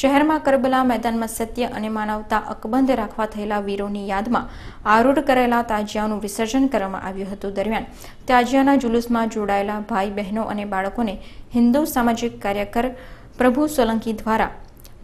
शहर में करबला मैदान में सत्य और मानवता अकबंध राखवा थयेला वीरोनी याद में आरूढ़ करेला ताजियाનું विसर्जन કરવામાં આવ્યું હતું। दरमियान ताजियाना जुलूस में जोड़ाયેલા भाई बहनों और बाळकों ने हिंदू सामाजिक कार्यकर प्रभु सोलंकी द्वारा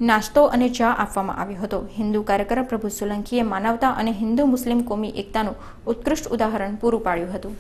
नास्तो और चा आपवामां આવ્યો હતો। हिंदू कार्यकर प्रभु सोलंकीए मानवता और हिंदू मुस्लिम कोमी एकताનું उत्कृष्ट उदाहरण पूरुं पाड्युं હતું।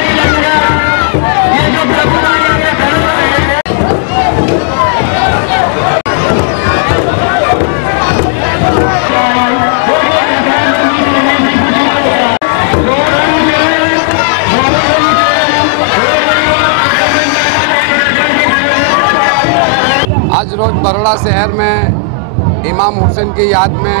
आज रोज बरोड़ा शहर में इमाम हुसैन की याद में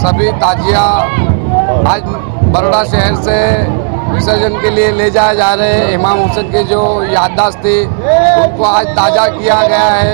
सभी ताजिया आज बरोड़ा शहर से विसर्जन के लिए ले जाए जा रहे हैं। इमाम हुसैन की जो याददाश्त थी उनको आज ताज़ा किया गया है।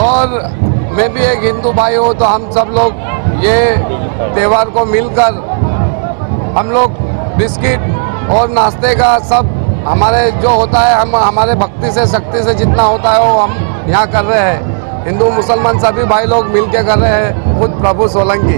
और मैं भी एक हिंदू भाई हूँ, तो हम सब लोग ये त्यौहार को मिलकर हम लोग बिस्किट और नाश्ते का सब हमारे जो होता है हम हमारे भक्ति से शक्ति से जितना होता है वो हम यहाँ कर रहे हैं। हिंदू मुसलमान सभी भाई लोग मिल के कर रहे हैं। खुद प्रभु सोलंकी